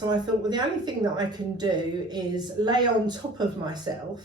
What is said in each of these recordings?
So I thought, well, the only thing that I can do is lay on top of myself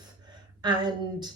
and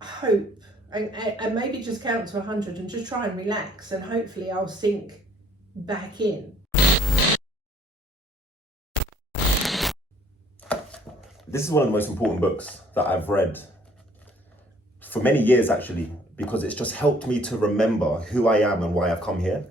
hope and maybe just count to 100 and just try and relax, and hopefully I'll sink back in. This is one of the most important books that I've read for many years, actually, because it's just helped me to remember who I am and why I've come here.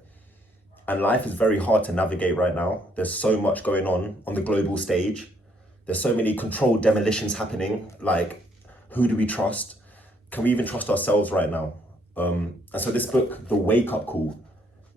And life is very hard to navigate right now. There's so much going on the global stage. There's so many controlled demolitions happening. Like, who do we trust? Can we even trust ourselves right now? And so this book, The Wake Up Call,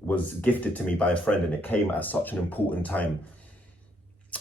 was gifted to me by a friend, and it came at such an important time.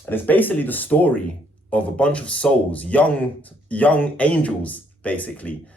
And it's basically the story of a bunch of souls, young angels, basically,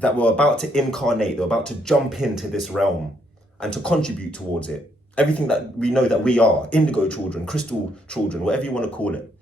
that were about to incarnate. They're about to jump into this realm and to contribute towards it. Everything that we know that we are, indigo children, crystal children, whatever you want to call it.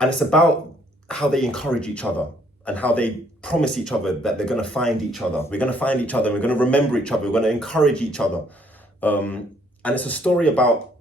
And it's about how they encourage each other and how they promise each other that they're going to find each other. We're going to find each other. We're going to remember each other. We're going to encourage each other. And it's a story about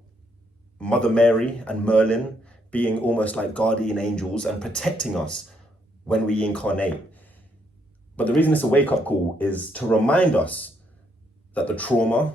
Mother Mary and Merlin being almost like guardian angels and protecting us when we incarnate. But the reason it's a wake-up call is to remind us that the trauma,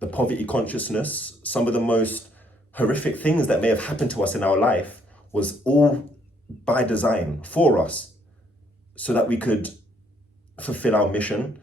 the poverty consciousness, some of the most horrific things that may have happened to us in our life was all by design for us, so that we could fulfill our mission,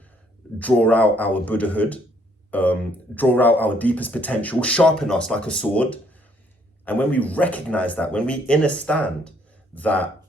draw out our Buddhahood, draw out our deepest potential, sharpen us like a sword. And when we recognize that, when we understand that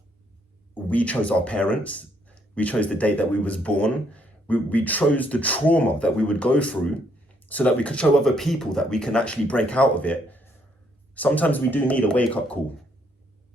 we chose our parents, we chose the date that we was born, we chose the trauma that we would go through so that we could show other people that we can actually break out of it. Sometimes we do need a wake-up call.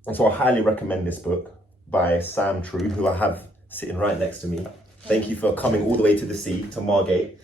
And so I highly recommend this book by Sam True, who I have sitting right next to me. Thank you for coming all the way to the sea, to Margate.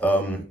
When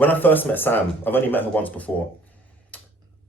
I first met Sam, I've only met her once before,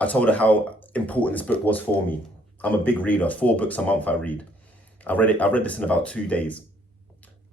I told her how important this book was for me. I'm a big reader, 4 books a month I read. I read this in about 2 days.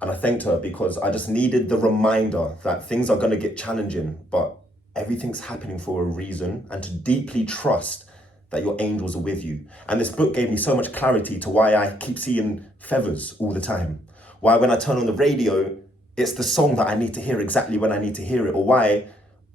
And I thanked her because I just needed the reminder that things are going to get challenging, but everything's happening for a reason, and to deeply trust that your angels are with you. And this book gave me so much clarity to why I keep seeing feathers all the time. Why when I turn on the radio, it's the song that I need to hear exactly when I need to hear it. Or why,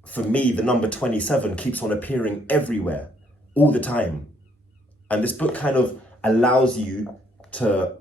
for me, the number 27 keeps on appearing everywhere, all the time. And this book kind of allows you to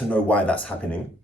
know why that's happening.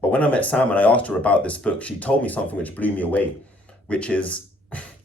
But when I met Sam and I asked her about this book, she told me something which blew me away, which is,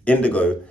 Indigo,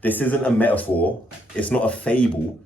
this isn't a metaphor, it's not a fable,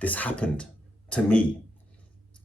this happened to me.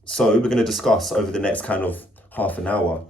So we're going to discuss over the next kind of half an hour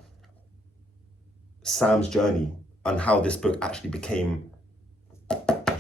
Sam's journey and how this book actually became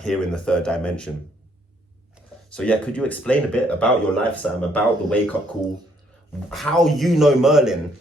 here in the 3rd dimension. So yeah, could you explain a bit about your life, Sam, about the wake-up call, how you know Merlin?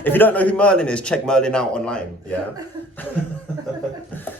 If you don't know who Merlin is, check Merlin out online, yeah?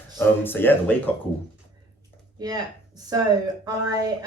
So yeah, the wake-up call. Yeah, so I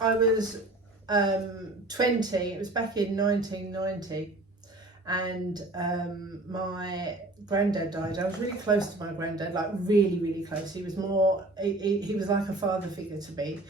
was 20, it was back in 1990, and my granddad died. I was really close to my granddad, like really, really close. He was he was like a father figure to me.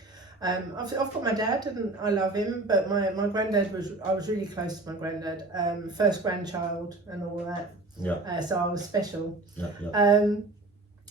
I've got my dad and I love him, but my granddad I was really close to my granddad, first grandchild and all that. Yeah. So I was special. Yeah.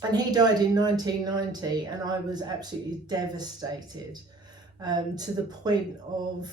And he died in 1990, and I was absolutely devastated, to the point of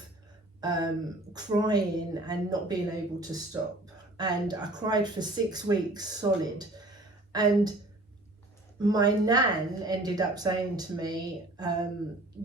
crying and not being able to stop. And I cried for 6 weeks solid. And my nan ended up saying to me,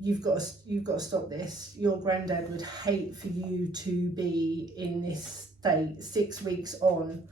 you've got to stop this. Your granddad would hate for you to be in this state 6 weeks on.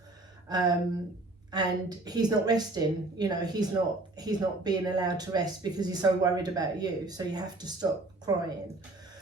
And he's not resting, he's not being allowed to rest because he's so worried about you. So you have to stop crying.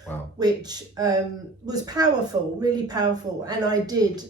Wow. Which was powerful, really powerful. And I did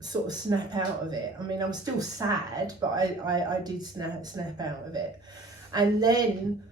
sort of snap out of it. I mean, I was still sad, but I did snap out of it. And then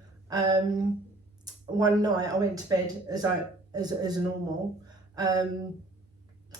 one night I went to bed as normal,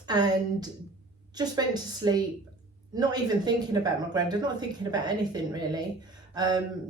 and just went to sleep. not even thinking about my granddad, not thinking about anything really.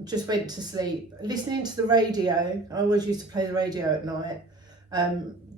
Just went to sleep, listening to the radio. I always used to play the radio at night.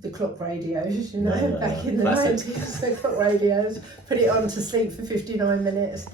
The clock radios, you know, back in the 90s, the clock radios, put it on to sleep for 59 minutes.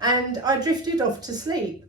And I drifted off to sleep.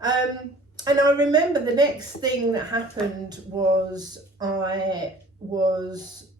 And I remember the next thing that happened was I was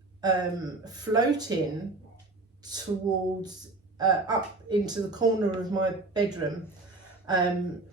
floating towards, up into the corner of my bedroom,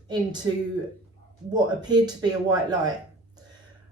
into what appeared to be a white light.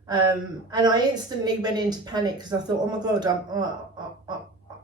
And I instantly went into panic because I thought, oh my God,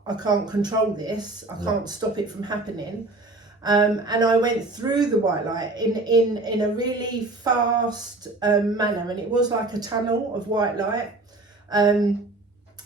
I can't control this. I can't stop it from happening. And I went through the white light in a really fast manner, and it was like a tunnel of white light. And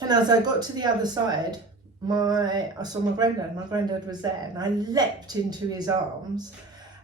as I got to the other side, I saw my granddad. My granddad was there, and I leapt into his arms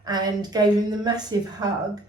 and gave him the massive hug.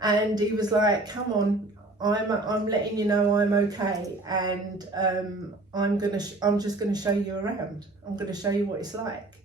And he was like, "Come on, I'm letting you know I'm okay, and I'm just gonna show you around. I'm gonna show you what it's like."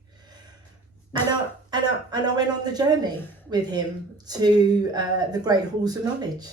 And I went on the journey with him to the Great Halls of Knowledge.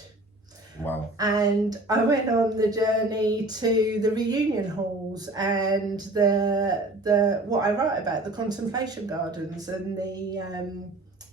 Wow. And I went on the journey to the reunion halls and the what I write about, the contemplation gardens and the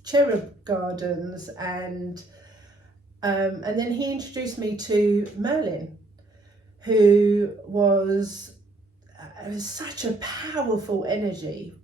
cherub gardens, and then he introduced me to Merlin, who was such a powerful energy,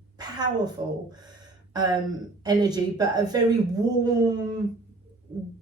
but a very warm,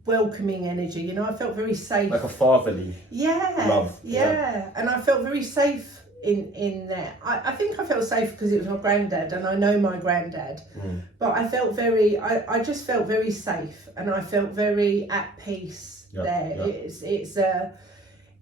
welcoming energy. You know, I felt very safe. Like a fatherly love. Yeah. And I felt very safe in there. I think I felt safe because it was my granddad, and I know my granddad. But I felt I just felt very safe, and I felt very at peace there.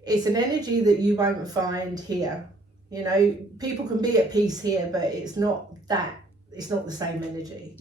It's an energy that you won't find here. You know, people can be at peace here, but it's not the same energy.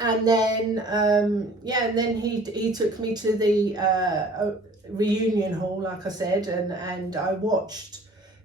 And then he took me to the reunion hall, like I said, and I watched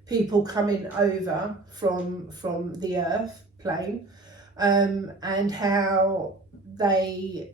people coming over from the earth plane, and how they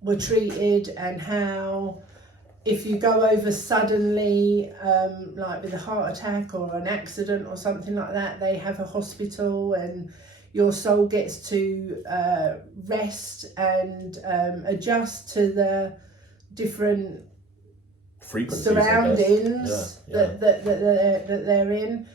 were treated, and how if you go over suddenly, like with a heart attack or an accident or something like that, they have a hospital, and your soul gets to rest and adjust to the different frequencies, surroundings that they're in.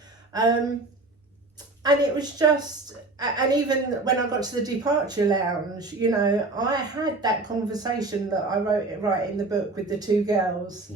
And it was just, and even when I got to the departure lounge, you know, I had that conversation that I write in the book with the two girls.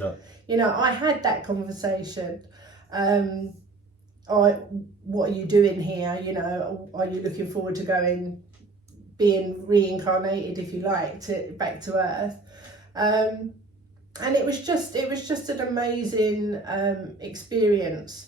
You know, I had that conversation. What are you doing here? You know, are you looking forward to being reincarnated, if you like, back to Earth? And it was just an amazing experience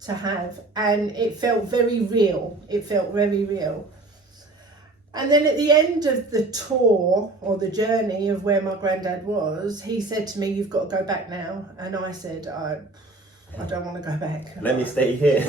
to have, and it felt very real. And then at the end of the tour, or the journey of where my granddad was, he said to me, "You've got to go back now." And I said, I don't want to go back. Let me stay here.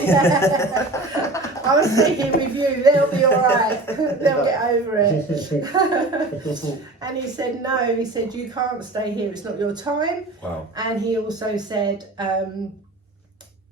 I'll stay here with you. They'll be all right. They'll get over it. And he said, no. He said, you can't stay here. It's not your time. Wow. And he also said,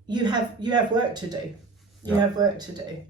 you have work to do. You have work to do.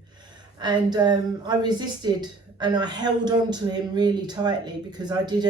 And I resisted, and I held on to him really tightly because I just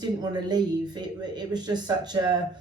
didn't want to leave. It was just such a,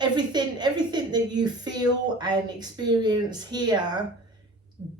everything that you feel and experience here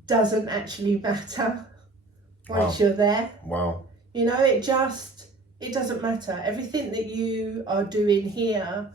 doesn't actually matter once you're there. Wow. You know, it doesn't matter. Everything that you are doing here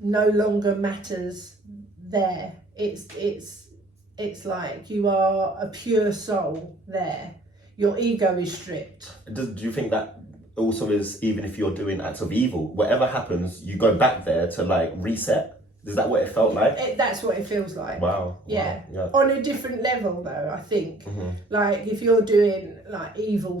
no longer matters there. It's like you are a pure soul there. Your ego is stripped. Do you think that also is, even if you're doing acts of evil, whatever happens, you go back there to like reset? Is that what it felt like? That's what it feels like. Wow. Yeah. Wow. On a different level though, I think. Mm-hmm. Like if you're doing like evil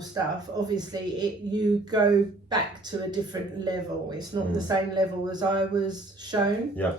stuff, obviously you go back to a different level. It's not the same level as I was shown. Yeah.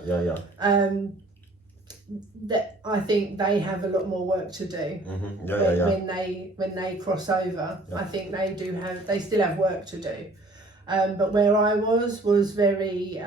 that I think they have a lot more work to do. Mm-hmm. When they cross over. I think they still have work to do. But where I was very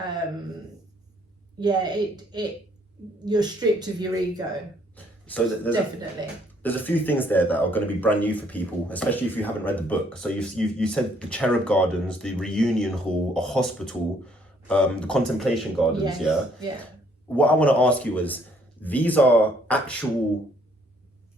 you're stripped of your ego. So definitely. There's a few things there that are going to be brand new for people, especially if you haven't read the book. So you said the Cherub Gardens, the Reunion Hall, a hospital, the Contemplation Gardens. Yes. Yeah. What I want to ask you is, these are actual.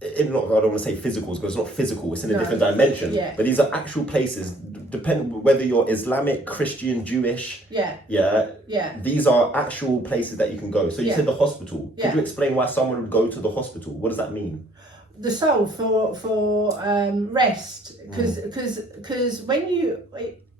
I don't want to say physicals, because it's not physical. It's in a different dimension. Yeah. But these are actual places. Depend whether you're Islamic, Christian, Jewish. Yeah. Yeah. These are actual places that you can go. So you said the hospital. Could you explain why someone would go to the hospital? What does that mean? The soul for rest, because when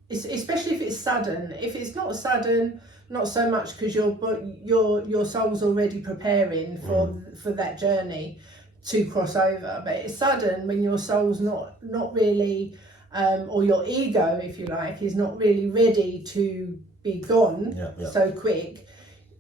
especially if it's sudden. If it's not sudden, not so much, because your soul's already preparing for that journey to cross over. But it's sudden when your soul's not really, or your ego, if you like, is not really ready to be gone so quick.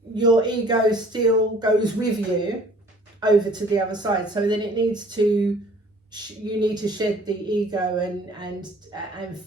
Your ego still goes with you over to the other side. So then it needs to, you need to shed the ego and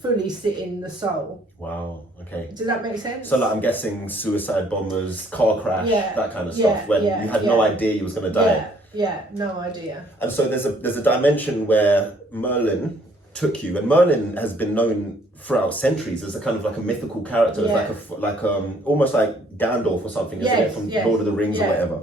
fully sit in the soul. Wow. Okay. Does that make sense? So like, I'm guessing suicide bombers, car crash, that kind of stuff, when you had no idea you was going to die. Yeah, no idea. And so there's a dimension where Merlin took you, and Merlin has been known throughout centuries as a kind of like a mythical character, as like almost like Gandalf or something, isn't it, from Lord of the Rings or whatever.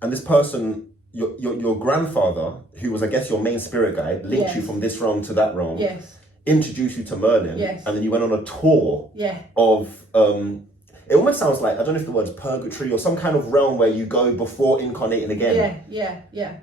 And this person, your grandfather, who was, I guess, your main spirit guide, linked you from this realm to that realm. Yes. Introduced you to Merlin. Yes. And then you went on a tour. Of it almost sounds like, I don't know if the word's purgatory or some kind of realm where you go before incarnating again. Yeah.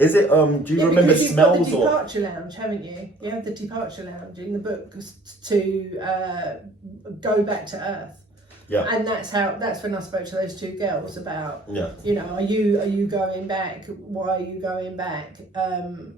Is it? Do you remember because smells? You've got the departure lounge, haven't you? You have the departure lounge in the book to go back to Earth. Yeah. And that's when I spoke to those two girls about, are you going back? Why are you going back? And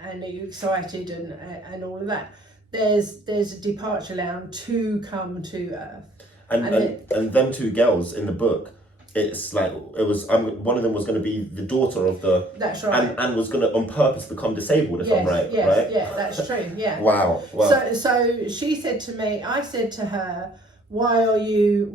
are you excited and all of that? There's a departure lounge to come to Earth. And them two girls in the book, it's like it was. One of them was going to be the daughter of the. That's right. And was going to on purpose become disabled. If I'm right. Yes, right. Yeah, that's true. Yeah. Wow. So she said to me, I said to her, why are you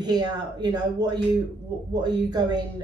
here? What are you going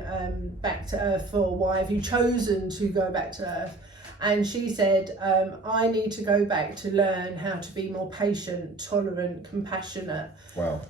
back to Earth for? Why have you chosen to go back to Earth? And she said, I need to go back to learn how to be more patient, tolerant, compassionate. Wow.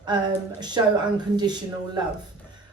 Show unconditional love.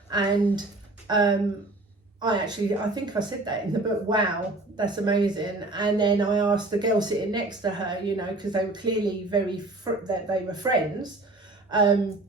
And I think I said that in the book. Wow, that's amazing. And then I asked the girl sitting next to her, because they were clearly that they were friends. And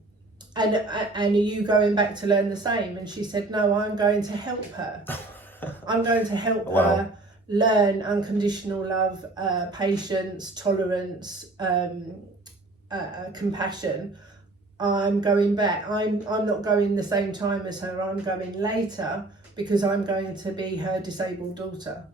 are you going back to learn the same? And she said, no, I'm going to help her. I'm going to help her learn unconditional love, patience, tolerance, compassion. I'm going back. I'm not going the same time as her. I'm going later because I'm going to be her disabled daughter.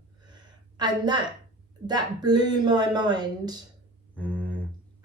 And that blew my mind.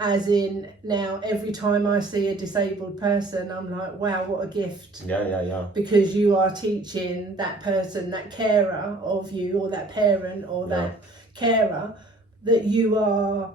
As in, now every time I see a disabled person, I'm like, wow, what a gift. Yeah. Because you are teaching that person, that carer of you, or that parent, or that carer, that you've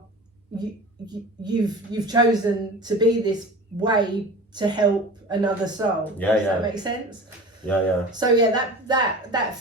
chosen to be this way to help another soul. Does that make sense? Yeah. So that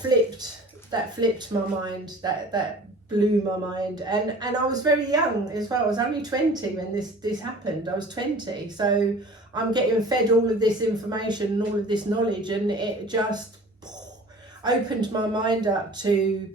flipped my mind. That blew my mind, and I was very young as well. I was only 20 when this happened. I was 20, so I'm getting fed all of this information and all of this knowledge, and it just opened my mind up to,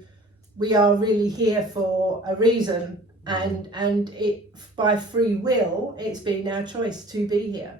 we are really here for a reason, and it, by free will, it's been our choice to be here.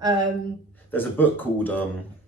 There's a book called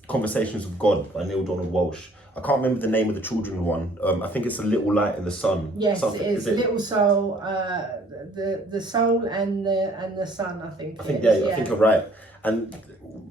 Conversations with God by Neil Donald Walsh. I can't remember the name of the children's one. I think it's A Little Light in the Sun. Yes, it is. Little Soul, the Soul and the Sun, I think. I think you're right. And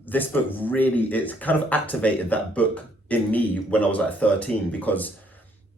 this book it's kind of activated that book in me when I was like 13, because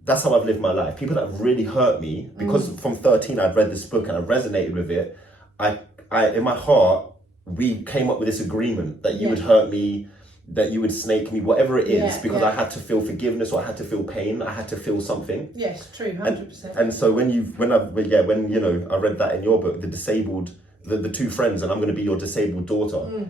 that's how I've lived my life. People that have really hurt me, because from 13 I'd read this book and I resonated with it. I in my heart, we came up with this agreement that you would hurt me, that you would snake me, whatever it is, Yeah, because yeah. I had to feel forgiveness or I had to feel pain. I had to feel something. Yes, true, 100%. And so when you know, I read that in your book, the two friends, and I'm going to be your disabled daughter.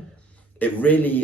It really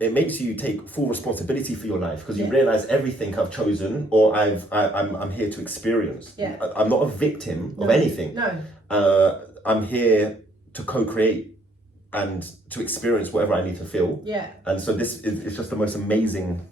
it makes you take full responsibility for your life, because you realize everything I've chosen or I'm here to experience. Yeah. I'm not a victim of anything. No. I'm here to co-create and to experience whatever I need to feel. Yeah. And so this is just the most amazing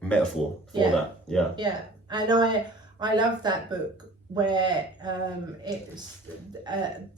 metaphor for that. Yeah. Yeah. And I love that book where it's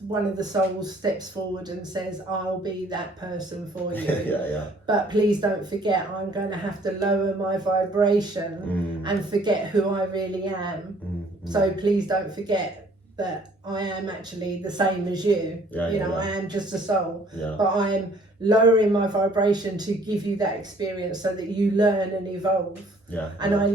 one of the souls steps forward and says, I'll be that person for you. Yeah. But please don't forget, I'm going to have to lower my vibration and forget who I really am. So please don't forget that I am actually the same as you. I am just a soul. But I am lowering my vibration to give you that experience so that you learn and evolve. And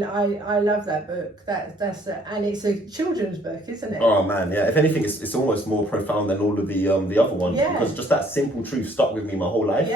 I love that book. And it's a children's book, isn't it? Oh man, yeah. If anything, it's almost more profound than all of the other ones, because just that simple truth stuck with me my whole life.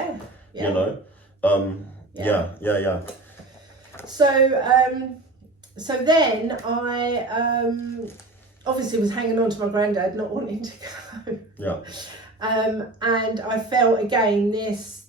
You know. Yeah. So then I obviously was hanging on to my granddad, not wanting to go. And I felt again this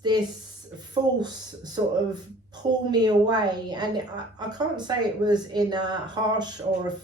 force sort of pull me away, and I can't say it was in a harsh or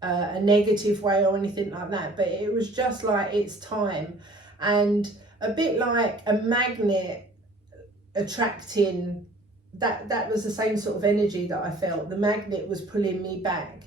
a negative way or anything like that, but it was just like it's time, and a bit like a magnet attracting. That was the same sort of energy that I felt. The magnet was pulling me back,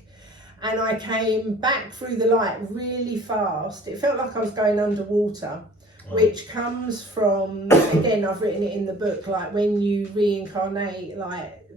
and I came back through the light really fast. It felt like I was going underwater. Which comes from, again, I've written it in the book, like when you reincarnate, like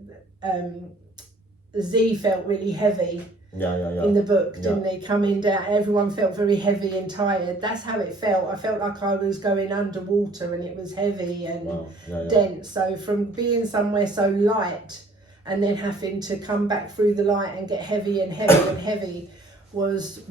Z felt really heavy in the book, didn't he? Coming down, everyone felt very heavy and tired. That's how it felt. I felt like I was going underwater and it was heavy and dense. So from being somewhere so light and then having to come back through the light and get heavy and heavy and heavy was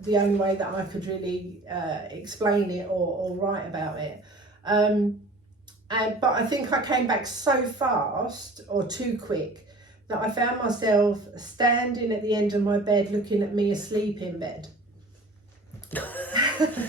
the only way that I could really explain it or write about it. But I think I came back so fast or too quick that I found myself standing at the end of my bed looking at me asleep in bed.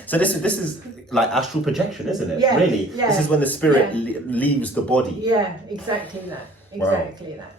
So this is like astral projection, isn't it? Yeah, really? Yeah, this is when the spirit leaves the body. Yeah, exactly that. Exactly that.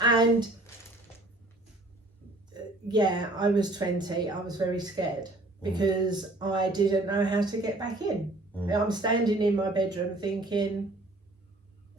And I was 20. I was very scared because I didn't know how to get back in. I'm standing in my bedroom thinking,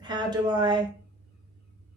how do I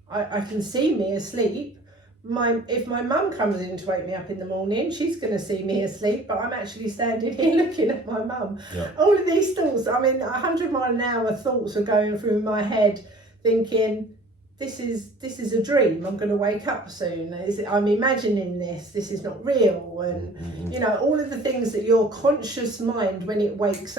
can see me asleep. If my mum comes in to wake me up in the morning, she's going to see me asleep, but I'm actually standing here looking at my mum. All of these thoughts, 100 mile an hour thoughts were going through my head thinking, this is a dream. I'm going to wake up soon. I'm imagining this. This is not real. And, all of the things that your conscious mind, when it wakes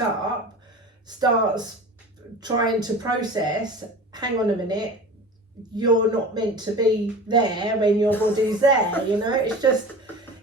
up, starts trying to process. Hang on a minute. You're not meant to be there when your body's there. It's just,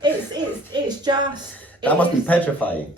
it's just. That must be petrifying.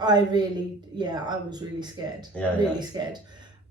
I was really scared. Scared.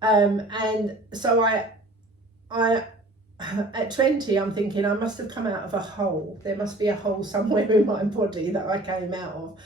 And so I at 20, I'm thinking I must have come out of a hole. There must be a hole somewhere in my body that I came out of.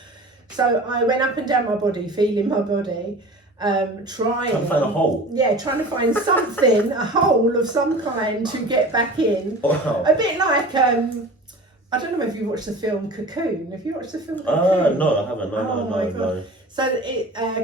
So I went up and down my body, feeling my body, trying to find a hole. Yeah, trying to find something, a hole of some kind to get back in. Wow. A bit like I don't know if you watched the film Cocoon. Have you watched the film Cocoon? No, I haven't. No. So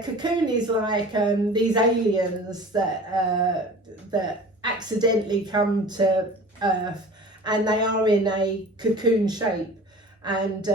Cocoon is like these aliens that accidentally come to Earth, and they are in a cocoon shape, and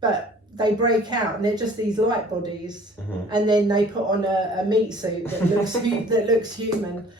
but they break out and they're just these light bodies, and then they put on a meat suit that looks that looks human.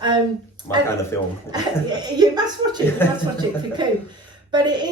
My kind of film. You must watch it. Cocoon. But it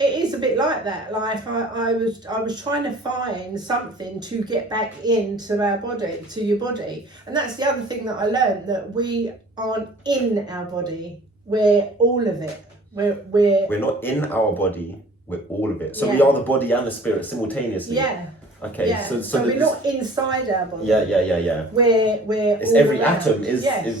is a bit like that. Like I was trying to find something to get back into our body, to your body. And that's the other thing that I learned, that we aren't in our body. We're all of it. We're not in our body. We're all of it. So we are the body and the spirit simultaneously. Yeah. Okay, Yeah. so So we're not inside our body. Yeah. We're It's all every around. atom is Yes.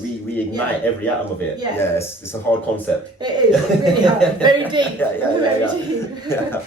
we ignite every atom of it. Yeah. Yeah, it's a hard concept. It is. It's really hard. Very deep. Very deep. Yeah.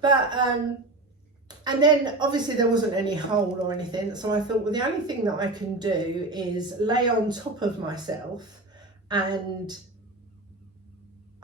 But and then obviously there wasn't any hole or anything, so I thought, well, the only thing that I can do is lay on top of myself and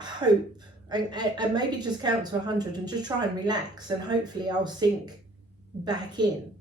hope, and maybe just count to 100 and just try and relax, and hopefully I'll sink back in.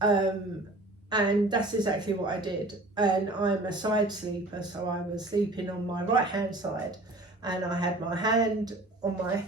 And that's exactly what I did. And I'm a side sleeper, so I was sleeping on my right hand side, and I had my hand on my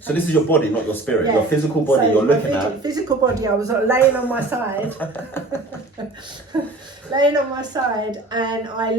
So this is your body, not your spirit. Yeah. Your physical body, So you're my looking at. physical body, I was laying on my side, laying on my side, and I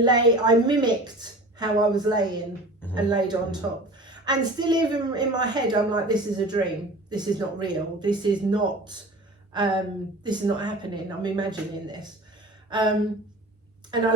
mimicked how I was laying and laid on top. And still, even in my head, I'm like, this is a dream. This is not real. This is not happening. I'm imagining this. And I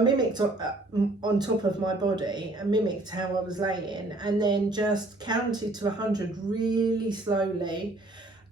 mimicked on top of my body, and mimicked how I was laying, and then just counted to 100 really slowly,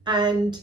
and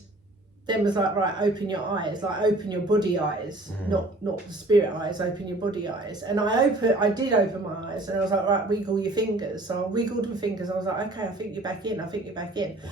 then was like, right, open your eyes, like open your body eyes, not the spirit eyes, open your body eyes. And I did open my eyes, and I was like, right, wiggle your fingers. So I wiggled my fingers. I was like, okay, I think you're back in.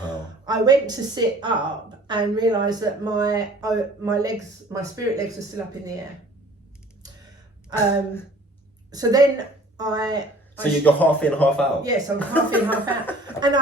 Wow. I went to sit up and realised that my legs, my spirit legs, were still up in the air. So then So you're half in, half out. Yes, I'm half in, half out, and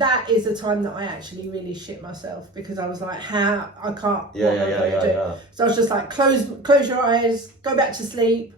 that is the time that I actually really shit myself, because I was like, how I can't. Yeah. So I was just like, close your eyes, go back to sleep,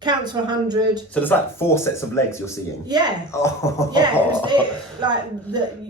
count to 100. So there's like 4 sets of legs you're seeing. Yeah. Oh.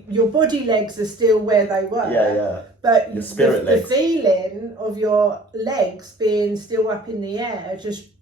Your body legs are still where they were. Yeah. But your spirit legs. The feeling of your legs being still up in the air, just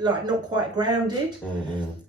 like not quite grounded.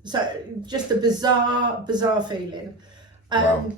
So just a bizarre feeling. Wow.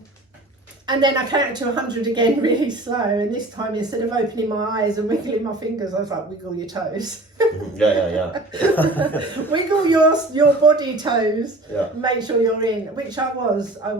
And then I counted to 100 again really slow, and this time, instead of opening my eyes and wiggling my fingers, I was like, wiggle your toes. Yeah. Wiggle your body toes. Yeah. Make sure you're in, which I was. I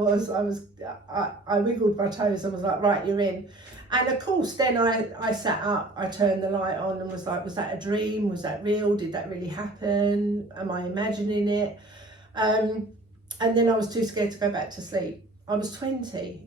wiggled my toes and was like, right, you're in. And of course, then I sat up, I turned the light on and was like, was that a dream? Was that real? Did that really happen? Am I imagining it? And then I was too scared to go back to sleep. I was 20,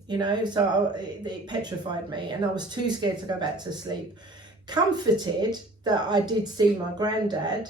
so it petrified me, and I was too scared to go back to sleep. Comforted that I did see my granddad,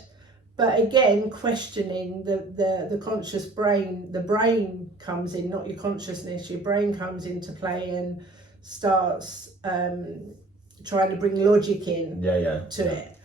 but again, questioning the conscious brain. The brain comes in, not your consciousness. Your brain comes into play and starts trying to bring logic in to it.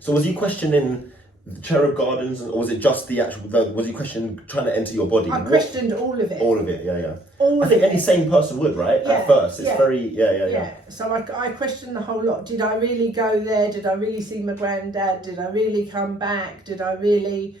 So was you questioning the cherub gardens, or was it just the actual? Was you questioning trying to enter your body? I questioned all of it. All of it, yeah. I think any sane person would, right? At first, it's very, yeah. So I questioned the whole lot. Did I really go there? Did I really see my granddad? Did I really come back? Did I really,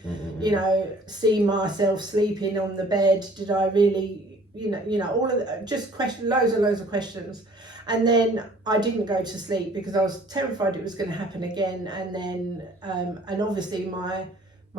see myself sleeping on the bed? Did I really, all of the, just loads of questions. And then I didn't go to sleep because I was terrified it was going to happen again. And then, and obviously my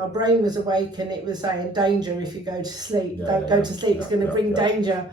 brain was awake, and it was saying, danger if you go to sleep. Don't go to sleep, it's going to bring danger.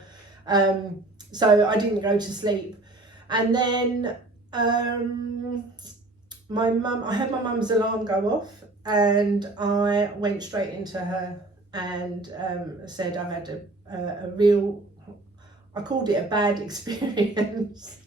So I didn't go to sleep. And then I heard my mum's alarm go off, and I went straight into her and said I've had a real, I called it a bad experience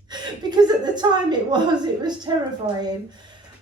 because at the time it was terrifying,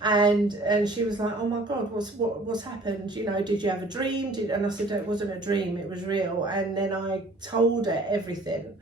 and she was like, oh my God, what's happened? Did you have a dream? And I said, it wasn't a dream, it was real. And then I told her everything,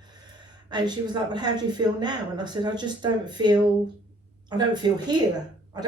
and she was like, well, how do you feel now? And I said, I don't feel here. I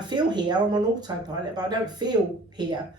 feel here, I'm on autopilot, but I don't feel here.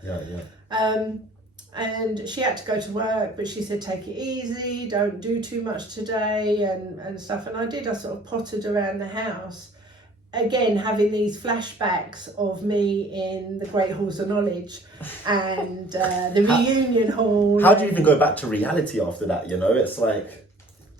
And she had to go to work, but she said, take it easy, don't do too much today, and stuff. And I did. I sort of pottered around the house, again, having these flashbacks of me in the Great Halls of Knowledge and the reunion hall. How do you even go back to reality after that? It's like...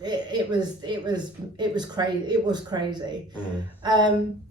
It was crazy. It was crazy. And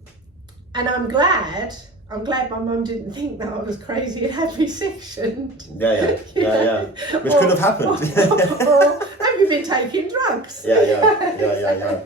I'm glad my mum didn't think that I was crazy and had me sectioned. Yeah. Which could have happened. Or have you been taking drugs? Yeah.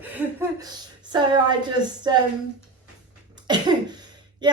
So I just, I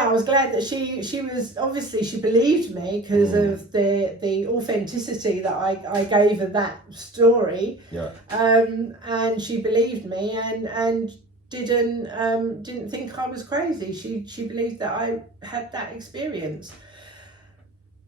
was glad that she was, obviously she believed me because of the authenticity that I gave of that story. Yeah. And she believed me and didn't think I was crazy. She believed that I had that experience.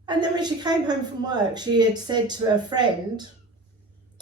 And then when she came home from work, she had said to her friend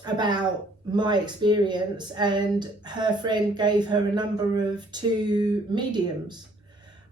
about my experience, and her friend gave her a number of 2 mediums.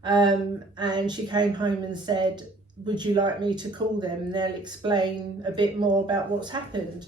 And she came home and said, would you like me to call them? They'll explain a bit more about what's happened.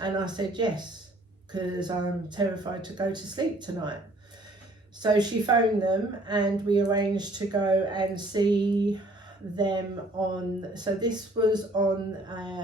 And I said, yes, because I'm terrified to go to sleep tonight. So she phoned them and we arranged to go and see them on, so this was on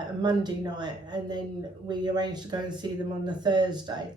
a Monday night, and then we arranged to go and see them on the Thursday.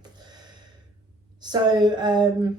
So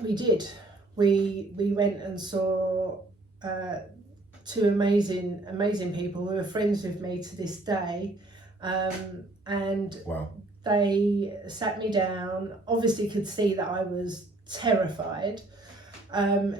we did. We went and saw 2 amazing people who are friends with me to this day, and wow. They sat me down, obviously could see that I was terrified,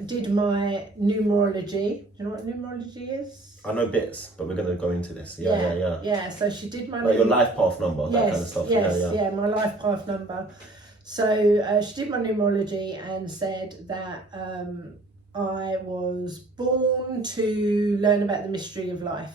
did my numerology. Do you know what numerology is? I know bits, but we're going to go into this. Yeah. So she did my... Like your life path number, that kind of stuff. Yeah, my life path number. So she did my numerology and said that I was born to learn about the mystery of life.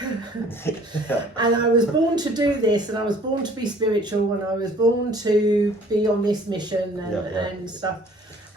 And I was born to do this, and I was born to be spiritual, and I was born to be on this mission and stuff.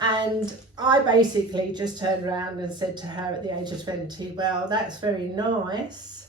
And I basically just turned around and said to her at the age of 20, well, that's very nice.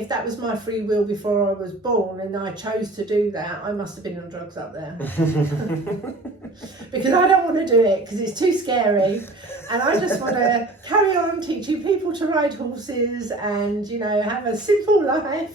If that was my free will before I was born and I chose to do that, I must have been on drugs up there. Because I don't want to do it because it's too scary, and I just want to carry on teaching people to ride horses and have a simple life.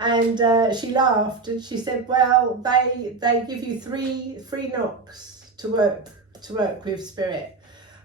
And she laughed and she said, well, they give you three knocks to work with spirit.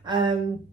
And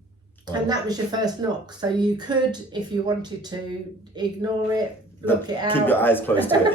that was your first knock. So you could, if you wanted to, ignore it, block it out. Keep your eyes closed to it,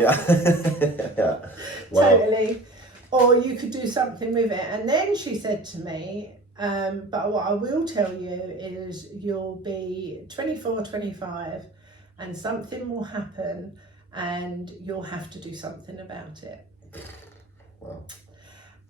yeah. Wow. Totally. Or you could do something with it. And then she said to me, but what I will tell you is you'll be 24, 25, and something will happen and you'll have to do something about it. Wow.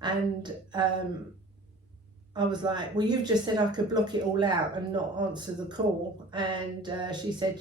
And I was like, well, you've just said I could block it all out and not answer the call. And she said,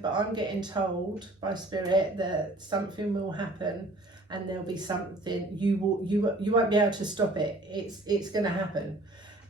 but I'm getting told by spirit that something will happen and there'll be something, you won't be able to stop it. It's going to happen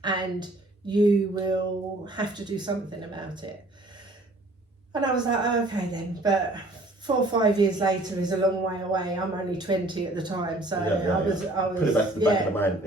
and you will have to do something about it. And I was like, oh, okay then, but 4 or 5 years later is a long way away. I'm only 20 at the time, so I was put it back to the back of the mind.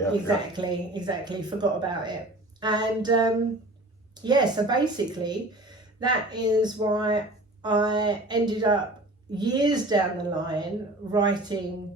Exactly. Forgot about it. And so basically, that is why I ended up years down the line writing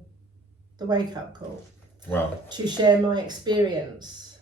the wake up call. Wow. To share my experience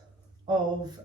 of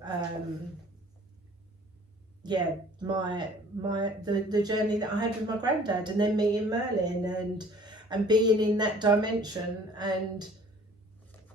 the journey that I had with my granddad, and then meeting Merlin and being in that dimension, and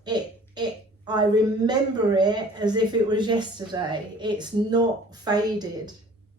I remember it as if it was yesterday. It's not faded,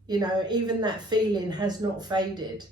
even that feeling has not faded.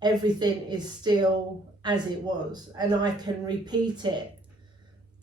Everything is still as it was, and I can repeat it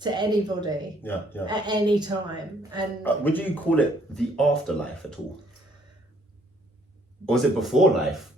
to anybody at any time. And would you call it the afterlife at all? Or was it before life?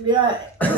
Yeah. Do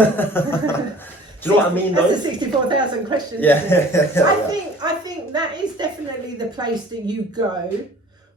you know what I mean? That's a 64,000 question. I think that is definitely the place that you go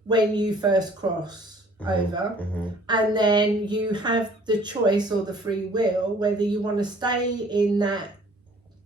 when you first cross over, and then you have the choice or the free will whether you want to stay in that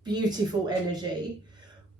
beautiful energy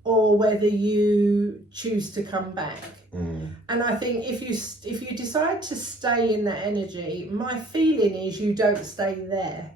or whether you choose to come back. And I think if you decide to stay in that energy, my feeling is you don't stay there.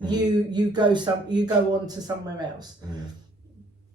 You go on to somewhere else.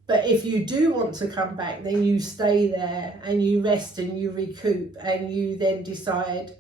But if you do want to come back, then you stay there and you rest and you recoup, and you then decide,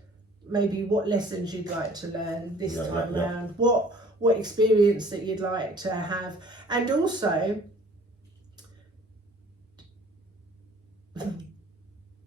maybe what lessons you'd like to learn this time yeah. around, what experience that you'd like to have, and also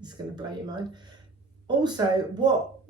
it's going to blow your mind. Also, what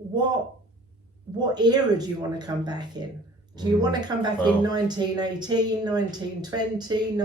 era do you want to come back in? Do you want to come back in 1918, 1920,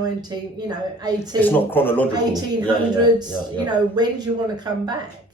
18? It's not chronological. 1800s. You know, when do you want to come back?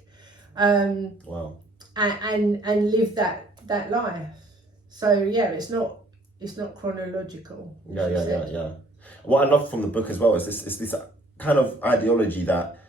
Wow. And live that life. So yeah, it's not chronological. Yeah. What I love from the book as well is this kind of ideology that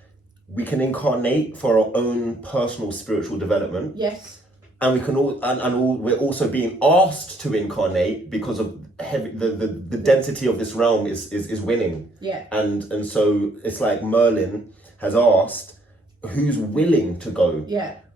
we can incarnate for our own personal spiritual development. Yes. And we can we're also being asked to incarnate because of the density of this realm is winning. Yeah. And so it's like Merlin has asked who's willing to go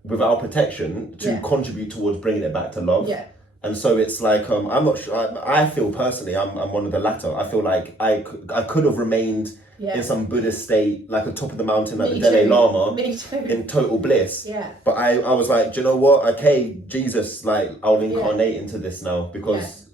with our protection to contribute towards bringing it back to love. Yeah. And so it's like I'm not sure. I feel personally I'm one of the latter. I feel like I could have remained in some Buddhist state, like on top of the mountain, like the Dalai Lama, in total bliss. Yeah. But I was like, do you know what? Okay, Jesus, like I'll incarnate into this now because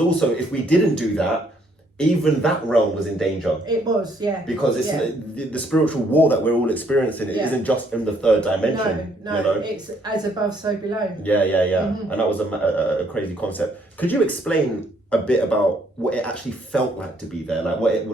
also if we didn't do that, even that realm was in danger. It was, yeah. Because it's the spiritual war that we're all experiencing. It isn't just in the third dimension. No, you know? It's as above, so below. Yeah. Mm-hmm. And that was a crazy concept. Could you explain a bit about what it actually felt like to be there? Like what it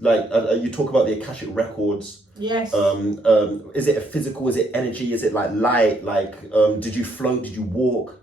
like you talk about the Akashic records. Yes. Is it a physical? Is it energy? Is it like light? Like did you float? Did you walk?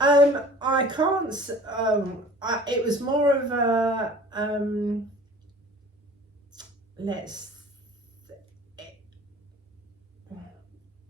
I can't. It was more of a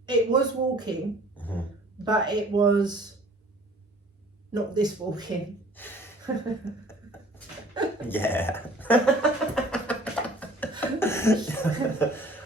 It was walking, but it was not this walking. Yeah.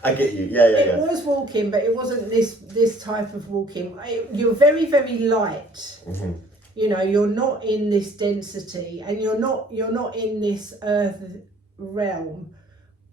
I get you. Yeah. It was walking, but it wasn't this type of walking. You're very, very light. Mm-hmm. You know, you're not in this density, and you're not in this earth realm,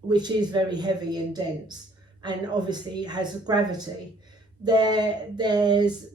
which is very heavy and dense, and obviously has gravity. There is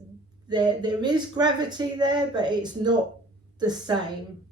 gravity there, but it's not the same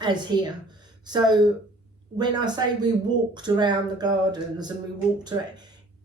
as here. So when I say we walked around the gardens and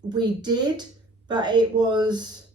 we did, but it's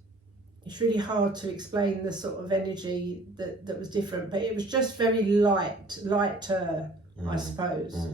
really hard to explain the sort of energy that was different, but it was just very lighter, I suppose.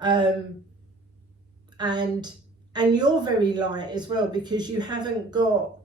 And you're very light as well, because you haven't got,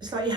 it's like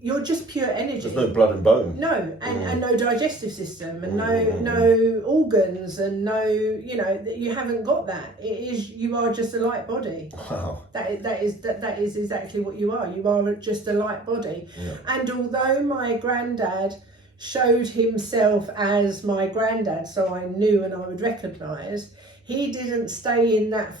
you're just pure energy. There's no blood and bone. No, and no digestive system, and no organs, and no, you haven't got that. You are just a light body. Wow. That is exactly what you are. You are just a light body. Yeah. And although my granddad showed himself as my granddad, so I knew and I would recognise, he didn't stay in that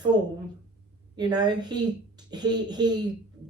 form. He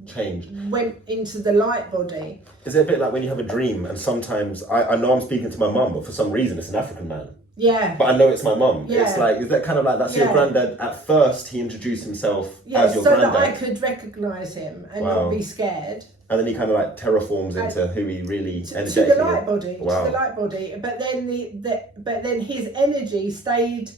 changed, went into the light body. Is it a bit like when you have a dream and sometimes I know I'm speaking to my mum, but for some reason it's an African man? Yeah. But I know it's my mum. Yeah. It's like, is that kind of like, that's your granddad? At first he introduced himself as your granddad. So that I could recognise him and not be scared. And then he kind of like terraforms into who he really energetically to the light body. Wow. To the light body. But then his energy stayed.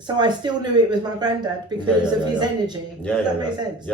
So I still knew it was my granddad because of his energy. Does that make sense?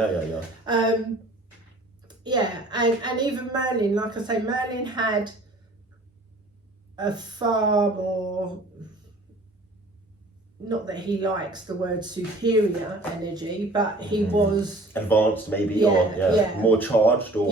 Yeah. And even Merlin, like I say, Merlin had a far more, not that he likes the word superior energy, but he was advanced maybe, more charged, or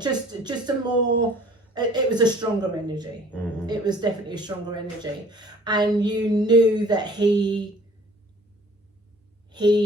just a more. It was a stronger energy. It was definitely a stronger energy, and you knew that he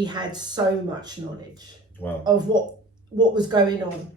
had so much knowledge of what was going on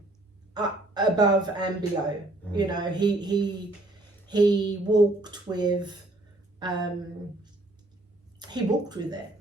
above and below. He walked with it.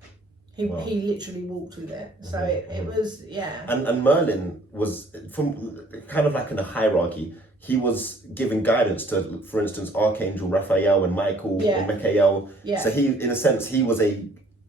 He literally walked with it. So it was And Merlin was from kind of like in a hierarchy. He was giving guidance to, for instance, Archangel Raphael and Michael or Michael. Yeah. So he, in a sense, he was a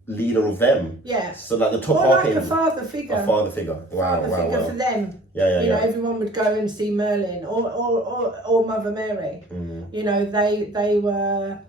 leader of them. Yeah. So like the top or like archangel. a father figure. A father figure. Wow, Father wow, figure wow. for them. Yeah, you know, everyone would go and see Merlin or Mother Mary. You know, they were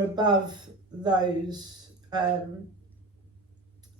above those. And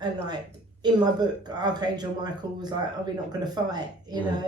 like in my book, Archangel Michael was like, "Are we not going to fight?" You know,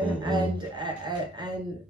and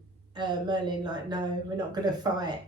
Merlin like, "No, we're not going to fight.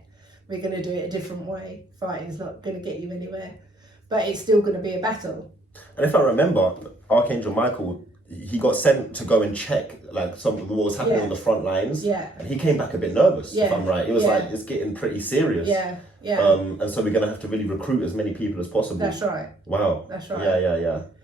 We're going to do it a different way. Fighting's not going to get you anywhere, but it's still going to be a battle." And if I remember, Archangel Michael, he got sent to go and check like something what was happening on the front lines. Yeah. And he came back a bit nervous, if I'm right. It was like, it's getting pretty serious. Yeah. And so we're gonna have to really recruit as many people as possible. That's right. Wow. That's right.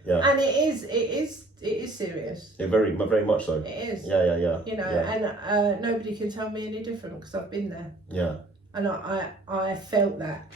Yeah. And it is serious. Yeah, very much so. It is. Yeah. You know, and nobody can tell me any different because I've been there. Yeah. And I felt that.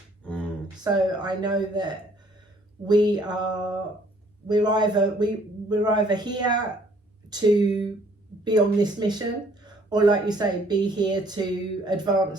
So I know that we're either here to be on this mission, or like you say, be here to evolve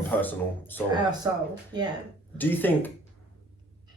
and personal soul. our soul. Yeah. Do you think,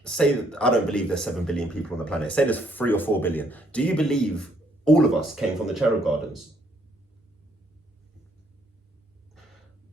say that I don't believe there's 7 billion people on the planet, say there's 3 or 4 billion, do you believe all of us came from the cherub gardens?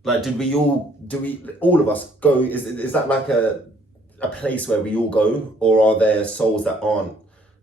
Like, do we all of us go, is that like a place where we all go, or are there souls that aren't,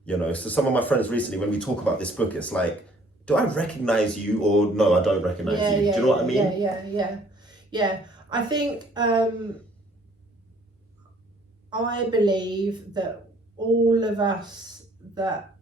you know? So some of my friends recently, when we talk about this book, it's like, do I recognize you, or no, I don't recognize you? Do you know what I mean? Yeah. I think I believe that all of us that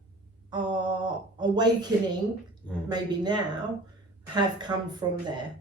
are awakening, maybe now, have come from there.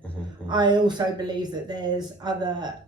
I also believe that there's other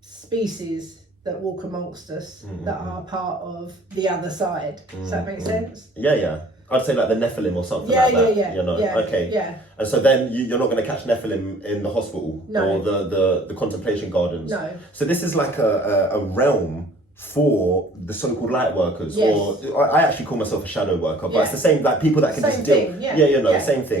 species that walk amongst us that are part of the other side. Does that make sense? Yeah. I'd say like the Nephilim or something like that. You know? Okay. Yeah. And so then you're not going to catch Nephilim in the hospital or the contemplation gardens. No. So this is like a realm for the so-called light workers, Yes. or I actually call myself a shadow worker, but it's the same, like people that can Same just deal. thing, yeah. You know, Yeah. same thing.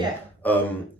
Yeah.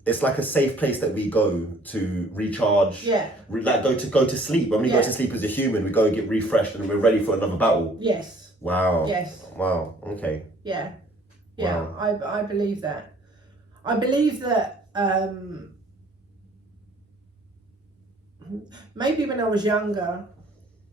It's like a safe place that we go to recharge. Like go to sleep. When we go to sleep as a human, we go and get refreshed and we're ready for another battle. Yes. Wow. Yes. Wow. Okay. Yeah. Wow. I believe that. I believe that maybe when I was younger,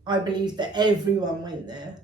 I believed that everyone went there.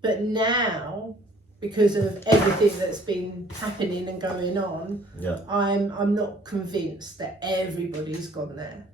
But now, because of everything that's been happening and going on, I'm not convinced that everybody's gone there.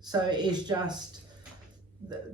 So it is just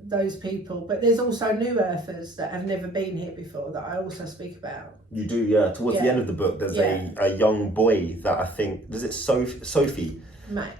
those people. But there's also new earthers that have never been here before that I also speak about. You do, yeah. Towards the end of the book, there's a young boy that I think, is it Sophie? Mac.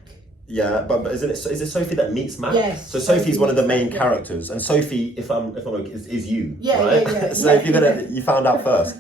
Yeah, but is it Sophie that meets Mac? Yes. So Sophie's one of the main characters, and Sophie, if I'm okay, is you, Yeah, right? yeah. So if you found out first,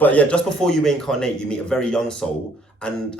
but yeah, just before you reincarnate, you meet a very young soul, and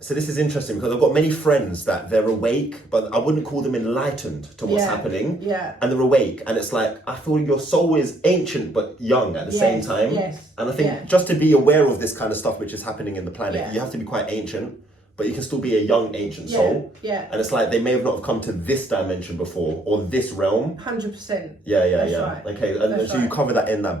so this is interesting because I've got many friends that they're awake, but I wouldn't call them enlightened to what's happening. Yeah. And they're awake, and it's like I feel your soul is ancient but young at the same time. Yes. And I think just to be aware of this kind of stuff which is happening in the planet, you have to be quite ancient. But you can still be a young ancient soul. Yeah. And it's like they may have not have come to this dimension before or this realm. 100%. Yeah. Right. Okay, and so you cover that in that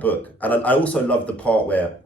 book. And I also love the part where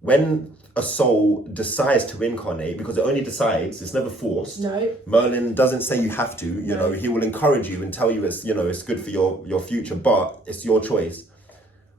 when a soul decides to incarnate, because it only decides, it's never forced. No. Merlin doesn't say you have to, you know, he will encourage you and tell you it's, you know, it's good for your future, but it's your choice.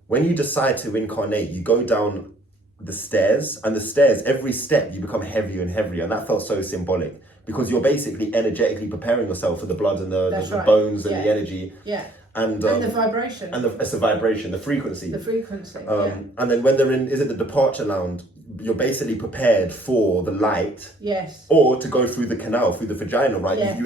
When you decide to incarnate, you go down the stairs, and the stairs, every step you become heavier and heavier, and that felt so symbolic because you're basically energetically preparing yourself for the blood and the bones and the energy. Yeah. And the vibration. And it's the vibration, the frequency. The frequency. And then when they're in, is it the departure lounge? You're basically prepared for the light. Yes. Or to go through the canal, through the vagina, right? Yes. You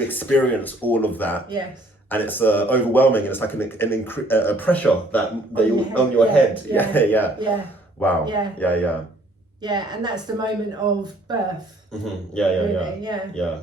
experience all of that. Yes. And it's overwhelming, and it's like a pressure on your head. Yeah. Wow. Yeah, and that's the moment of birth. Yeah.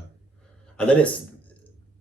And then it's,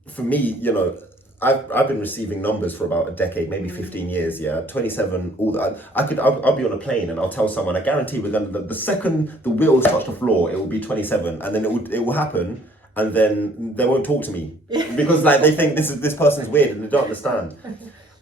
for me, you know, I've been receiving numbers for about a decade, maybe 15 years. 27. All that. I'll be on a plane and I'll tell someone, I guarantee we're gonna, the second the wheels touch the floor, it will be 27, and then it will happen. and then they won't talk to me because like they think this person's weird and they don't understand.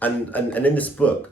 And in this book,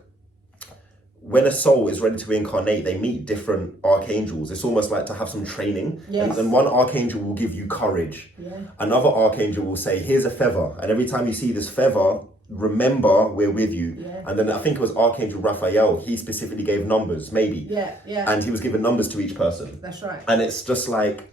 when a soul is ready to reincarnate, they meet different archangels. It's almost like to have some training. Yes. And one archangel will give you courage. Yeah. Another archangel will say, here's a feather. And every time you see this feather, remember we're with you. Yeah. And then I think it was Archangel Raphael. He specifically gave numbers, maybe. Yeah, yeah. And he was giving numbers to each person. That's right. And it's just like...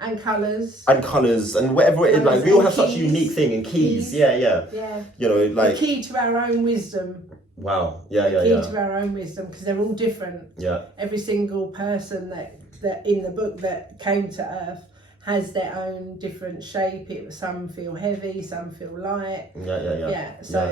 And colours. And colours and whatever it is. Like, we all have such a unique thing. And keys. Yeah. Yeah. You know, like... The key to our own wisdom. Wow. Yeah. Key to our own wisdom, because they're all different. Yeah. Every single person that in the book that came to Earth has their own different shape. Some feel heavy, some feel light. Yeah. So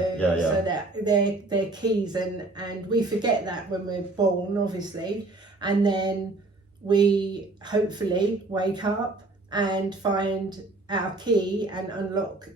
that they're keys, and we forget that when we're born, obviously, and then we hopefully wake up and find our key and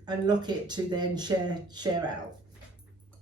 unlock it to then share out.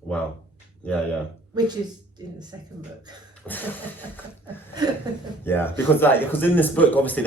Wow. Yeah. Which is in the second book. Yeah, because in this book, obviously,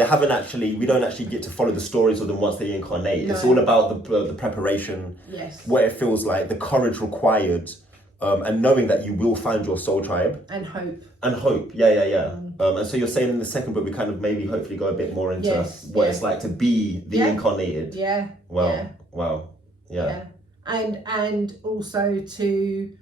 we don't actually get to follow the stories of them once they incarnate. No. It's all about the preparation, yes, what it feels like, the courage required, and knowing that you will find your soul tribe. And hope. Yeah. And so you're saying in the second book, we kind of maybe hopefully go a bit more into what it's like to be the incarnated. Yeah. Wow. Yeah. And also to...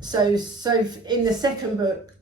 So in the second book,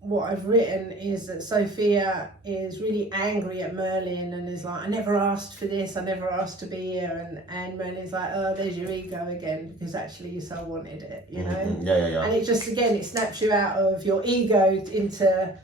what I've written is that Sophia is really angry at Merlin and is like, I never asked for this, I never asked to be here, and Merlin's like, oh, there's your ego again, because actually your soul wanted it, you know? Mm-hmm. Yeah. And it just, again, it snaps you out of your ego into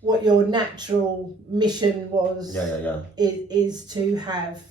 what your natural mission was. Yeah. Is to have,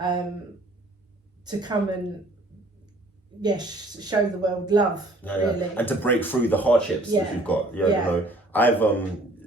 to come and show the world love, really, and to break through the hardships that you've got. You know, I've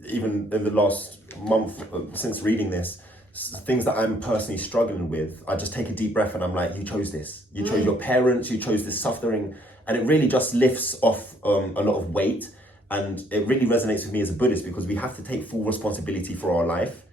even in the last month since reading this, things that I'm personally struggling with, I just take a deep breath and I'm like, you chose this, you chose your parents, you chose this suffering, and it really just lifts off a lot of weight, and it really resonates with me as a Buddhist, because we have to take full responsibility for our life.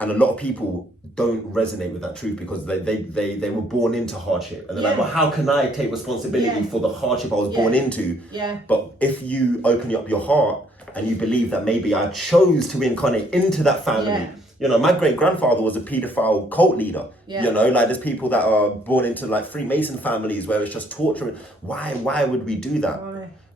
And a lot of people don't resonate with that truth because they were born into hardship. And they're like, well, how can I take responsibility for the hardship I was born into? Yeah. But if you open up your heart and you believe that maybe I chose to reincarnate into that family. You know, my great-grandfather was a paedophile cult leader. You know, like there's people that are born into like Freemason families where it's just torture. Why would we do that?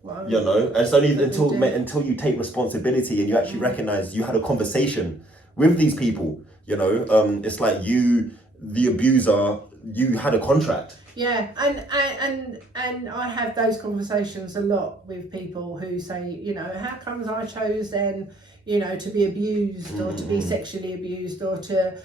Why? You know, and it's only until you take responsibility and you actually recognize you had a conversation with these people, you know, it's like you, the abuser, you had a contract. Yeah, and I have those conversations a lot with people who say, you know, how comes I chose then, you know, to be abused or to be sexually abused or to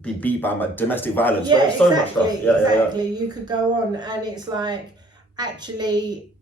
be beat by my domestic violence. Yeah, so much stuff. Exactly. You could go on, and it's like, actually,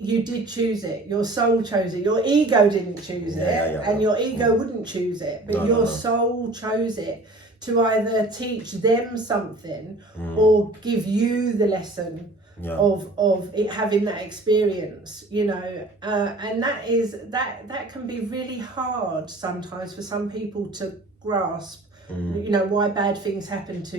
you did choose it. Your soul chose it. Your ego didn't choose it, and your ego wouldn't choose it. But your soul chose it to either teach them something or give you the lesson of it, having that experience. You know, and that can be really hard sometimes for some people to grasp. You know, why bad things happen to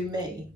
me.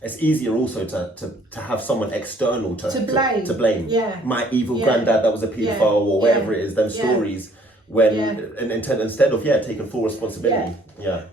It's easier also to have someone external to blame. Yeah. My evil granddad that was a paedophile or whatever it is, them stories. When and instead of taking full responsibility.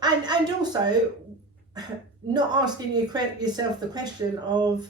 And also not asking yourself the question of,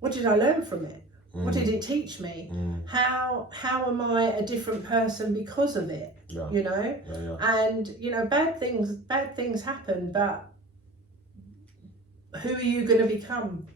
what did I learn from it? What did it teach me? How am I a different person because of it? You know, and you know, bad things happen, but who are you going to become?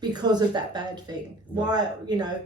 Because of that bad thing. Why? You know,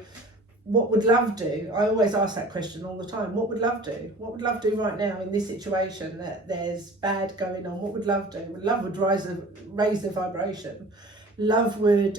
what would love do? I always ask that question all the time. What would love do? What would love do right now in this situation that there's bad going on? What would love do? Love would raise the vibration. Love would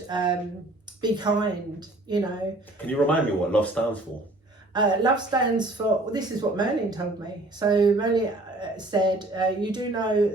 be kind, you know. Can you remind me what love stands for? Love stands for, well, this is what Merlin told me. So Merlin said, you do know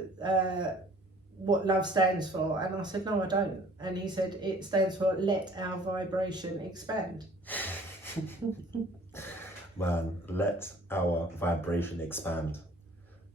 what love stands for? And I said, no, I don't. And he said, it stands for let our vibration expand. Man, let our vibration expand.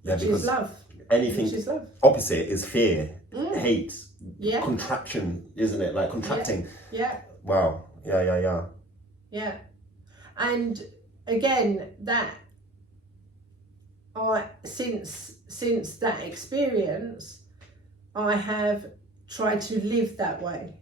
Yeah, Which because is love. anything Which is love. opposite is fear, hate, Yeah. contraction, isn't it? Like contracting. Yeah. Wow. Yeah. Yeah. And again, that since that experience, I have tried to live that way.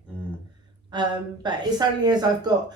But it's only as I've got,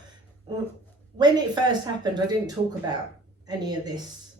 when it first happened, I didn't talk about any of this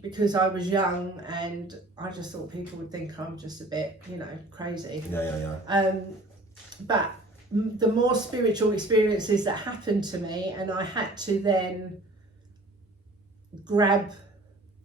because I was young and I just thought people would think I'm just a bit, crazy. Yeah. But the more spiritual experiences that happened to me, and I had to then grab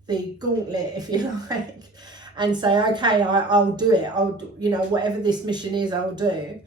the gauntlet, if you like, and say, okay, I'll do it. I'll do, whatever this mission is, I'll do.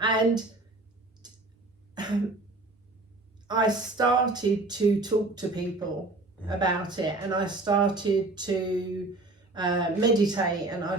And I started to talk to people about it, and I started to meditate, and I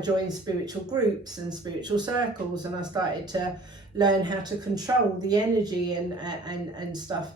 joined spiritual groups and spiritual circles, and I started to learn how to control the energy and stuff,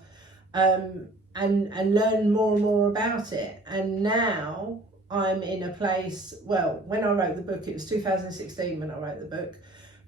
and learn more and more about it. And now I'm in a place, well, when I wrote the book, it was 2016 when I wrote the book,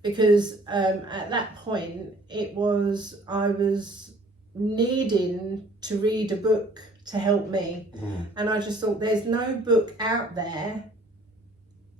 because at that point I was needing to read a book to help me, and I just thought there's no book out there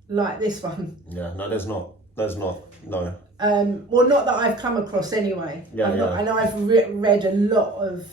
like this one. Yeah, no, there's not, no. Well, not that I've come across anyway. I know I've read a lot of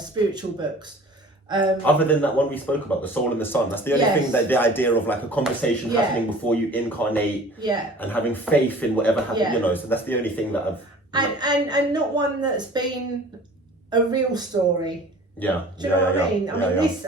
spiritual books. Other than that one we spoke about, The Soul and the Sun, that's the only thing, that the idea of like a conversation happening before you incarnate, and having faith in whatever happens, so that's the only thing that I've... And not one that's been a real story. Yeah. Do you know what I mean? I mean, this,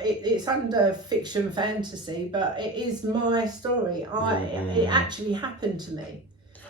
it's under fiction fantasy, but it is my story. It actually happened to me.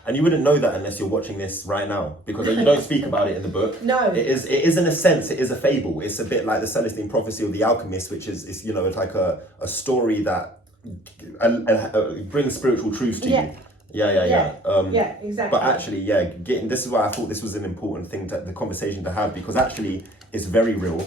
And you wouldn't know that unless you're watching this right now, because you don't speak about it in the book. No. It is in a sense, it is a fable. It's a bit like the Celestine prophecy of the alchemist, which is it's like a story that brings spiritual truth to you. Yeah, exactly. But actually, this is why I thought this was an important thing, the conversation to have, because actually it's very real.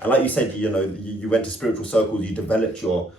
And like you said, you went to spiritual circles, you developed your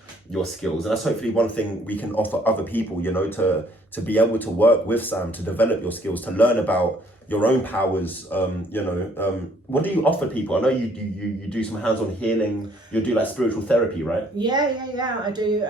skills, and that's hopefully one thing we can offer other people, to be able to work with Sam, to develop your skills, to learn about your own powers. What do you offer people? I know you do some hands-on healing. You do like spiritual therapy, right? Yeah. I do.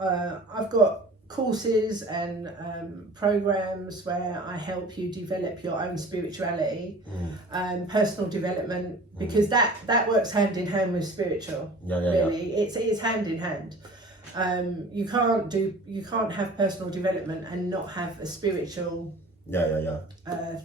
I've got courses and programs where I help you develop your own spirituality, personal development, because that works hand in hand with spiritual. Really, it's hand in hand. You can't have personal development and not have a spiritual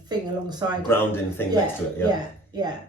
thing alongside, grounding thing next to it. Yeah.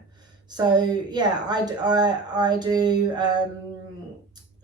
So I do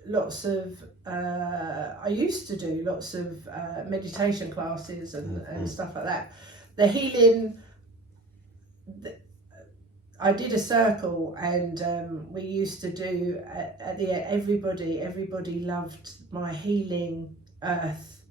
lots of I used to do lots of meditation classes and stuff like that. The healing, I did a circle, and we used to do at the end, everybody loved my healing earth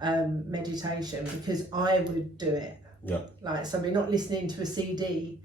meditation, because I would do it. So we're not listening to a CD.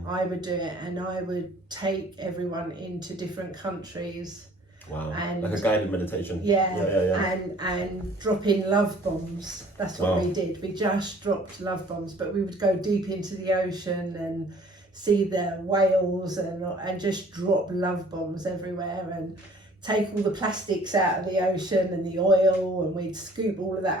I would do it, and I would take everyone into different countries. Wow, and like a guided meditation. And drop in love bombs. That's what we did. We just dropped love bombs, but we would go deep into the ocean and see the whales and just drop love bombs everywhere, and take all the plastics out of the ocean and the oil, and we'd scoop all of that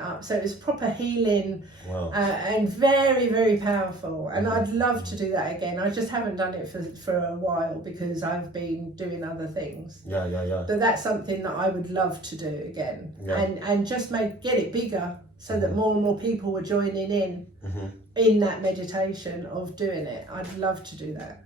up. So it was proper healing. And very, very powerful. And I'd love to do that again. I just haven't done it for a while because I've been doing other things. But that's something that I would love to do again. And just get it bigger, so that more and more people were joining in that meditation of doing it. I'd love to do that.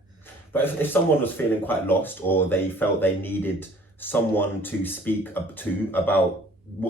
But if someone was feeling quite lost, or they felt they needed someone to speak to about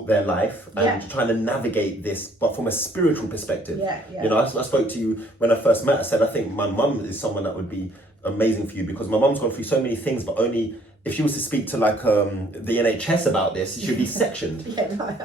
their life and trying to navigate this, but from a spiritual perspective. I spoke to you when I first met. I said I think my mum is someone that would be amazing for you, because my mum's gone through so many things, but only if she was to speak to like the NHS about this, she'd be sectioned.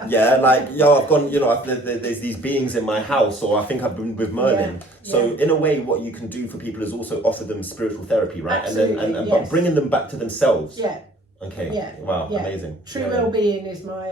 Yeah, like, yo, I've gone, there's these beings in my house, or I think I've been with Merlin. So in a way, what you can do for people is also offer them spiritual therapy, right? Absolutely, And but bringing them back to themselves. Yeah. Okay. Yeah. Wow. Yeah. Amazing. True Wellbeing is my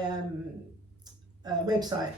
website.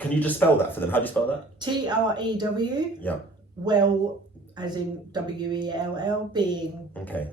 Can you just spell that for them? How do you spell that? TREW. Yeah. Well, as in WELL, being. Okay.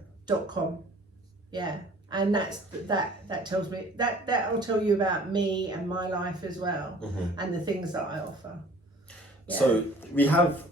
.com. Yeah. And that tells me that'll tell you about me and my life as well, and the things that I offer. Yeah. So we have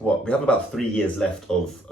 we have about 3 years left of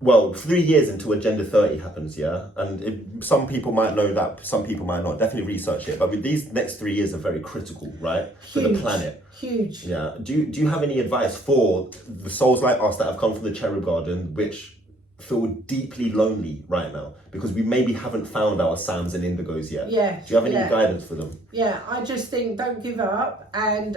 3 years until Agenda 30 happens, yeah? And some people might know that, some people might not. Definitely research it. But with these next 3 years are very critical, right? For the planet. Huge. Yeah. Do you have any advice for the souls like us that have come from the Cherub Garden, which feel deeply lonely right now? Because we maybe haven't found our Sams and Indigos yet. Yeah. Do you have any guidance for them? Yeah, I just think don't give up, and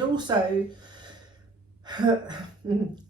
also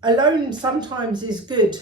alone sometimes is good.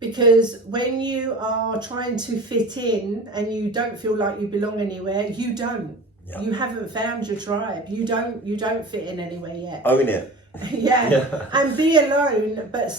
Because when you are trying to fit in and you don't feel like you belong anywhere, you don't. Yeah. You haven't found your tribe. You don't fit in anywhere yet. Own it. Yeah. And be alone, but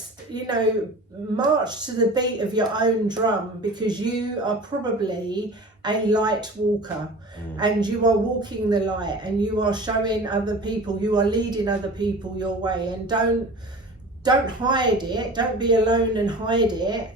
march to the beat of your own drum, because you are probably a light walker, and you are walking the light, and you are showing other people, you are leading other people your way, and don't hide it. Don't be alone and hide it.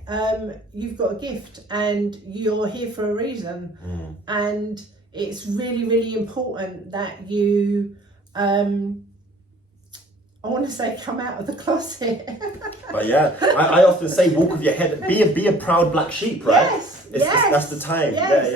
You've got a gift and you're here for a reason. And it's really, really important that you, I want to say, come out of the closet. But yeah, I often say, walk with your head, be a proud black sheep, right? Yes, that's the time. Yes,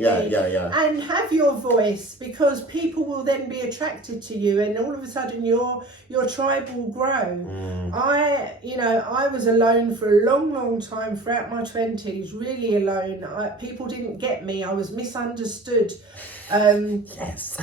Yeah. And have your voice, because people will then be attracted to you, and all of a sudden your tribe will grow. I was alone for a long time throughout my 20s, really alone. People didn't get me. I was misunderstood. Yes.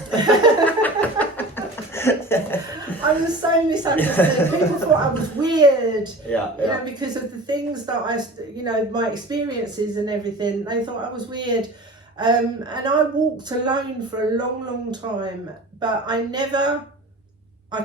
I was so misunderstood. People thought I was weird. Yeah. Because of the things that my experiences and everything. They thought I was weird. And I walked alone for a long time. But I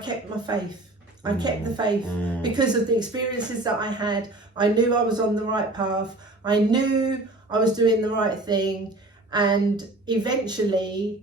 kept my faith. I kept the faith because of the experiences that I had. I knew I was on the right path. I knew I was doing the right thing. And eventually,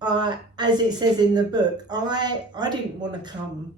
as it says in the book, I didn't want to come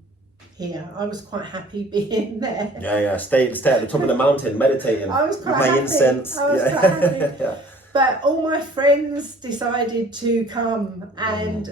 here. I was quite happy being there. Yeah. Stay at the top of the mountain, meditating. I was quite my happy. incense. I was quite happy. Yeah. But all my friends decided to come, and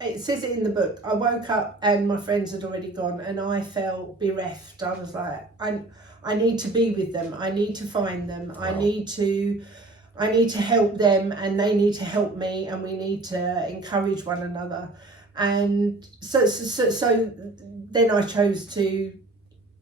it says it in the book, I woke up and my friends had already gone, and I felt bereft. I was like, I need to be with them. I need to find them. Wow. I need to help them, and they need to help me, and we need to encourage one another. And so then I chose to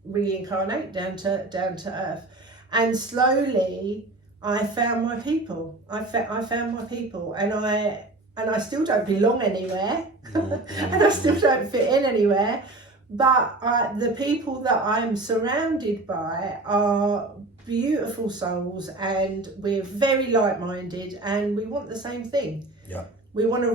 reincarnate down to earth, and slowly I found my people. I found my people, and I still don't belong anywhere, and I still don't fit in anywhere. But the people that I'm surrounded by are beautiful souls, and we're very like-minded, and we want the same thing. Yeah. We want to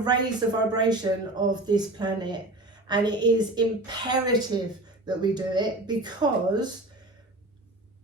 raise the vibration of this planet, and it is imperative that we do it, because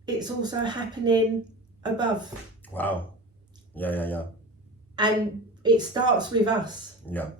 it's also happening above. Wow. Yeah. And it starts with us. Yeah.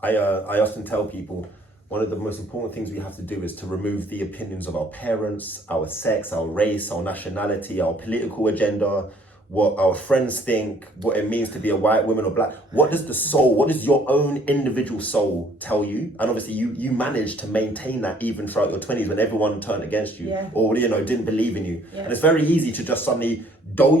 I often tell people, one of the most important things we have to do is to remove the opinions of our parents, our sex, our race, our nationality, our political agenda, what our friends think, what it means to be a white woman or black. What does your own individual soul tell you? And obviously you managed to maintain that even throughout your 20s when everyone turned against you, or didn't believe in you. And it's very easy to just suddenly dole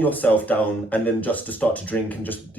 yourself down, and then just to start to drink and just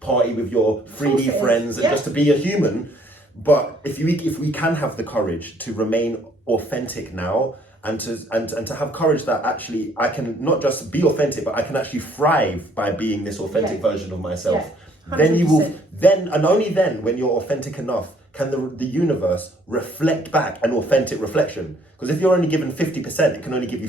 party with your 3D friends, and just to be a human. But if we can have the courage to remain authentic now, and to have courage that actually I can not just be authentic, but I can actually thrive by being this authentic version of myself. Then you will, and only then, when you're authentic enough, can the universe reflect back an authentic reflection. Because if you're only given 50%, it can only give you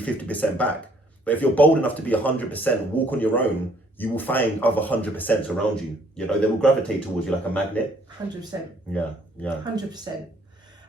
50% back. But if you're bold enough to be 100%, walk on your own, you will find other 100% around you. You know, they will gravitate towards you like a magnet. 100%. Yeah. 100%.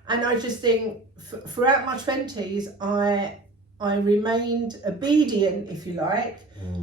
And I just think throughout my 20s, I remained obedient, if you like,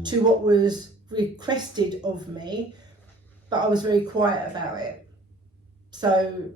to what was requested of me, but I was very quiet about it. So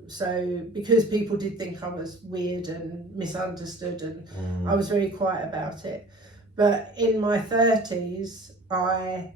because people did think I was weird and misunderstood, and I was very quiet about it. But in my 30s, I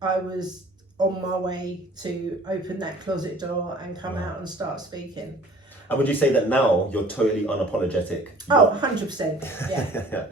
was on my way to open that closet door and come out and start speaking. And would you say that now you're totally unapologetic? Oh, 100%.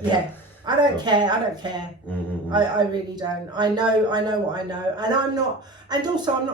Yeah. I don't care. I really don't. I know what I know, and I'm not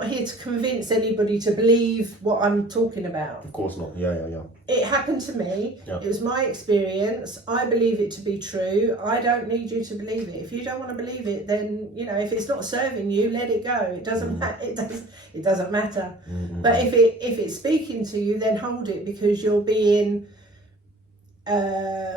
here to convince anybody to believe what I'm talking about. Of course not. Yeah. It happened to me. Yeah. It was my experience. I believe it to be true. I don't need you to believe it. If you don't want to believe it, then, you know, if it's not serving you, let it go. It doesn't matter. It doesn't matter. But if it's speaking to you, then hold it, because you're being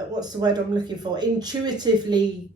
what's the word I'm looking for? Intuitively,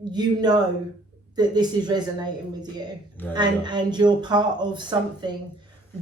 you know that this is resonating with you, and you're part of something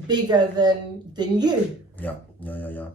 bigger than you. Yeah. The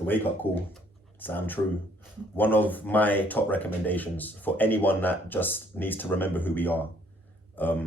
wake up call, Sam, true. One of my top recommendations for anyone that just needs to remember who we are.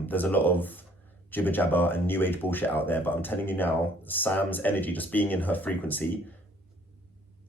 There's a lot of jibber jabber and new age bullshit out there, but I'm telling you now, Sam's energy, just being in her frequency,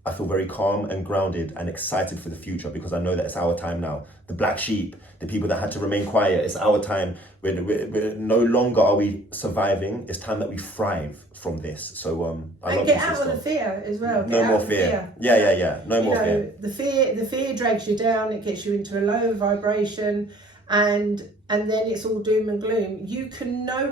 I feel very calm and grounded and excited for the future, because I know that it's our time now. The black sheep, the people that had to remain quiet, it's our time. We're no longer are we surviving. It's time that we thrive from this. So I love get out of the fear as well. No more fear. Yeah. No more fear. The fear drags you down. It gets you into a lower vibration, and then it's all doom and gloom. You can know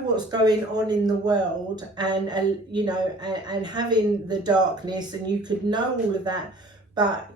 what's going on in the world, and and having the darkness, and you could know all of that, but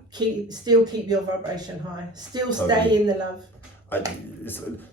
still keep your vibration high. Still stay in the love.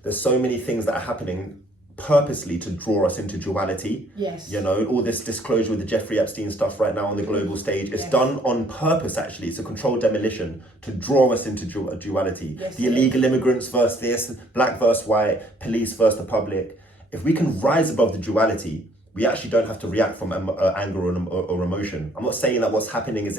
There's so many things that are happening purposely to draw us into duality. Yes. You know, all this disclosure with the Jeffrey Epstein stuff right now on the global stage, it's done on purpose, actually. It's a controlled demolition to draw us into duality. Yes, the illegal immigrants versus this, black versus white, police versus the public. If we can rise above the duality, we actually don't have to react from anger or emotion. I'm not saying that what's happening is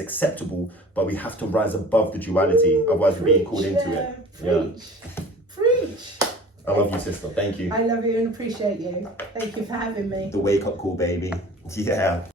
acceptable, but we have to rise above the duality, otherwise we're being called into it. Preach. I love you, sister. Thank you. I love you and appreciate you. Thank you for having me. The wake up call, baby. Yeah.